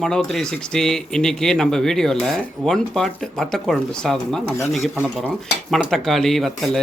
மனோ 360. இன்றைக்கி நம்ம வீடியோவில் 1 பாட் வத்தக்குழம்பு சாதம் தான் நம்ம இன்றைக்கி பண்ண போகிறோம். மணத்தக்காளி வத்தல்,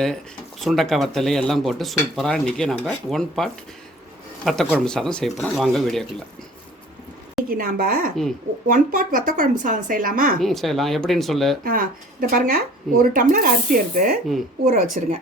சுண்டக்காய் வத்தல் எல்லாம் போட்டு சூப்பராக இன்றைக்கி நம்ம 1 பாட் வத்தக்குழம்பு சாதம் செய்ய போகிறோம். வாங்க வீடியோக்குள்ள. இன்றைக்கி நாம் 1 பாட் வத்தக்குழம்பு சாதம் செய்யலாமா? செய்யலாம். எப்படின்னு சொல்லு. இதை பாருங்கள், ஒரு டம்ளர் அரிசி எடுத்து ஊற வச்சுருங்க.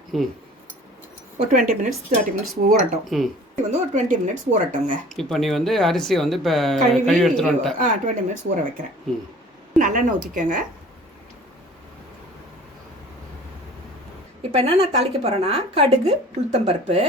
ஒரு 20 மினிட்ஸ் 30 மினிட்ஸ் ஊறட்டும். வந்து ஒரு 20 மினிட்ஸ் ஊறட்டுங்க. இப்போ நீ வந்து அரிசி வந்து இப்போ கழுவி எடுத்துட்டு வந்துட்டேன். 20 மினிட்ஸ் ஊற வைக்கிறேன். நல்லெண்ணெய் ஊற்றிக்கோங்க. இப்போ என்னென்ன தாளிக்க போகிறேன்னா, கடுகு, உளுத்தம்பருப்பு,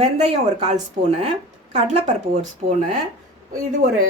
வெந்தயம் ஒரு 1/4 ஸ்பூனு, கடலைப்பருப்பு 1 ஸ்பூனு, இது ஒரு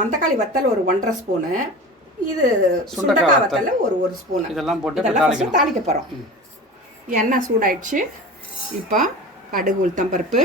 மந்தக்காளி வத்தல் ஒரு 1.5 ஸ்பூனு, இது சுண்டக்காய் வத்தல் ஒரு ஸ்பூனு. இதெல்லாம் போட்டு தாளிக்க போகிறோம். எண்ணெய் சூடாயிடுச்சு. இப்போ கடுகு, உளுத்தம்பருப்பு,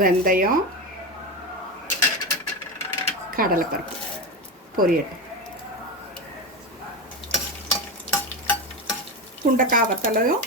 வெந்தயம், கடலைப்பருப்பு பொரியட்டும். சுண்டக்காய் வத்தலையும்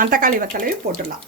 மந்தக்காளி வத்தலையும் போட்டுடலாம்.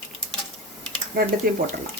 ரெண்டுத்தையும் போட்டுடலாம்.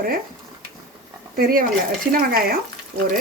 ஒரு பெரிய வெங்காயம், சின்ன வெங்காயம் ஒரு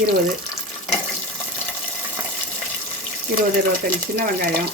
20-25 சின்ன வெங்காயம்,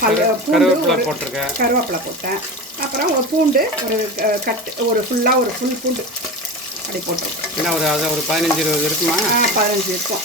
கருவேப்பிலை போட்டேன். அப்புறம் ஒரு பூண்டு ஒரு ஃபுல் பூண்டு அப்படி போட்டிருக்கேன். ஏன்னா ஒரு 15-20 இருக்குமா? 15 இருக்கும்.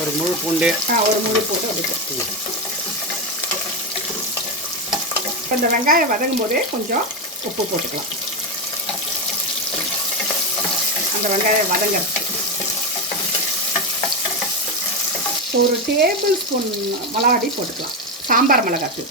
ஒரு முழு பூண்டு அப்படி போட்டு. இப்போ இந்த வெங்காயம் வதங்கும் போதே கொஞ்சம் உப்பு போட்டுக்கலாம். அந்த வெங்காயம் வதங்கிறது ஒரு டேபிள் ஸ்பூன் மிளகாடி போட்டுக்கலாம். சாம்பார் மிளகாத்தூள்,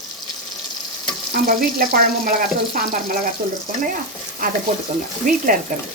நம்ம வீட்டில் குழம்பு மிளகாத்தூள், சாம்பார் மிளகாத்தூள் இருக்கும் இல்லையா, அதை போட்டுக்கோங்க வீட்டில் இருக்கிறது.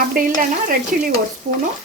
அப்படி இல்லைன்னா ரெட் சில்லி 1 ஸ்பூனும்,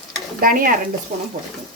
தனியா 2 ஸ்பூனும் போட்டுக்கோங்க.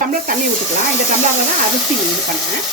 டம்ளர் தண்ணி ஊற்றிக்கலாம். இந்த டம்ளரில் தான் அரிசி இது பண்ணேன்.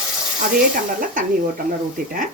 அதே டம்ளரில் தண்ணி 1 டம்ளர் ஊற்றிட்டேன்.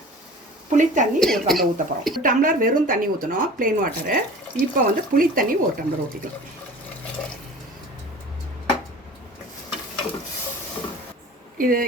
புளி தண்ணி 1 டம்ளர் ஊற்ற போகிறோம். 1 டம்ளர் வெறும் தண்ணி ஊற்றணும், பிளெயின் வாட்டரு. இப்போ வந்து புளி தண்ணி 1 டம்ளர் ஊற்றிக்கலாம்.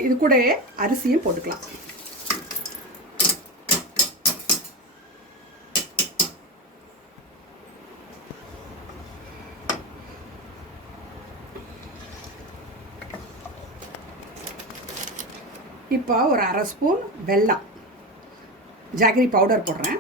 இது கூட அரிசியும் போட்டுக்கலாம். இப்போ ஒரு 1/2 ஸ்பூன் வெல்லம், ஜாகரி பவுடர் போடுறேன்.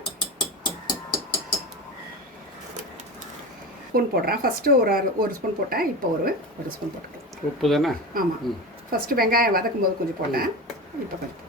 ஸ்பூன் போடுறேன். ஃபஸ்ட்டு ஒரு ஸ்பூன் போட்டேன். இப்போ ஒரு ஸ்பூன் போட்டுட்டேன். உப்பு தானே? ஆமாம். ஃபஸ்ட்டு வெங்காயம் வதக்கும் போது கொஞ்சம் போட்டேன். இப்போ கொஞ்சம்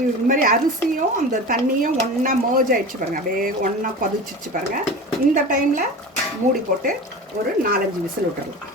இது மாதிரி அரிசியும் அந்த தண்ணியும் ஒன்றா மோஜ் ஆகிடுச்சு பாருங்கள். அப்படியே ஒன்றா கொதிச்சிச்சு பாருங்கள். இந்த டைமில் மூடி போட்டு ஒரு 4-5 விசில் விட்டுடலாம்.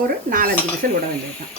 ஒரு 4-5 விசில் விட வேண்டியதுதான்.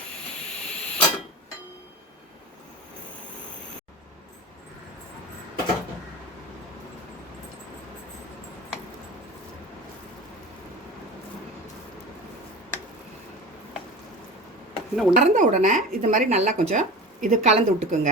இன்னும் உணர்ந்த உடனே இது மாதிரி நல்லா கொஞ்சம் இது கலந்து விட்டுக்குங்க.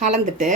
கலந்துட்டு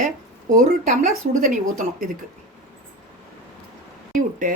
1 டம்ளர் சுடுதண்ணி ஊற்றணும். இதுக்கு விட்டு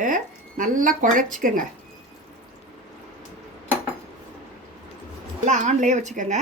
நல்லா குழச்சிக்கோங்க. நல்லா ஆன்லேயே வச்சுக்கோங்க.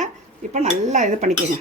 இப்போ நல்லா இது பண்ணிக்கோங்க.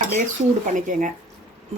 அப்படியே சூடு பண்ணிக்கோங்க.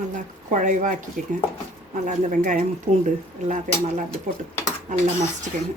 நல்லா குழைவாக்கிக்கோங்க. நல்லா இந்த வெங்காயம், பூண்டு எல்லாத்தையும் நல்லா அப்படி போட்டு நல்லா மசிச்சுக்கோங்க.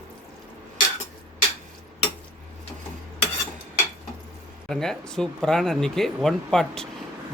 சூப்பரான இன்றைக்கி 1 பாட்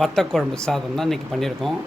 வத்தக்குழம்பு சாதம் தான் இன்றைக்கி பண்ணியிருக்கோம்.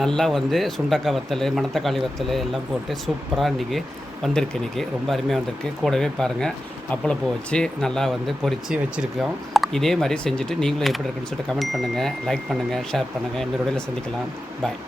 நல்லா வந்து சுண்டக்காய் வத்தல், மணத்தக்காளி வத்தல் எல்லாம் போட்டு சூப்பராக இன்றைக்கி வந்திருக்கு. இன்றைக்கி ரொம்ப அருமையாக வந்திருக்கு. கூடவே பாருங்கள், அப்பளப்பூ வச்சு நல்லா வந்து பொரித்து வச்சுருக்கோம். இதே மாதிரி செஞ்சுட்டு நீங்களும் எப்படி இருக்குன்னு சொல்லிட்டு கமெண்ட் பண்ணுங்கள், லைக் பண்ணுங்கள், ஷேர் பண்ணுங்கள். இந்த வீடியோவில் சந்திக்கலாம். பாய்.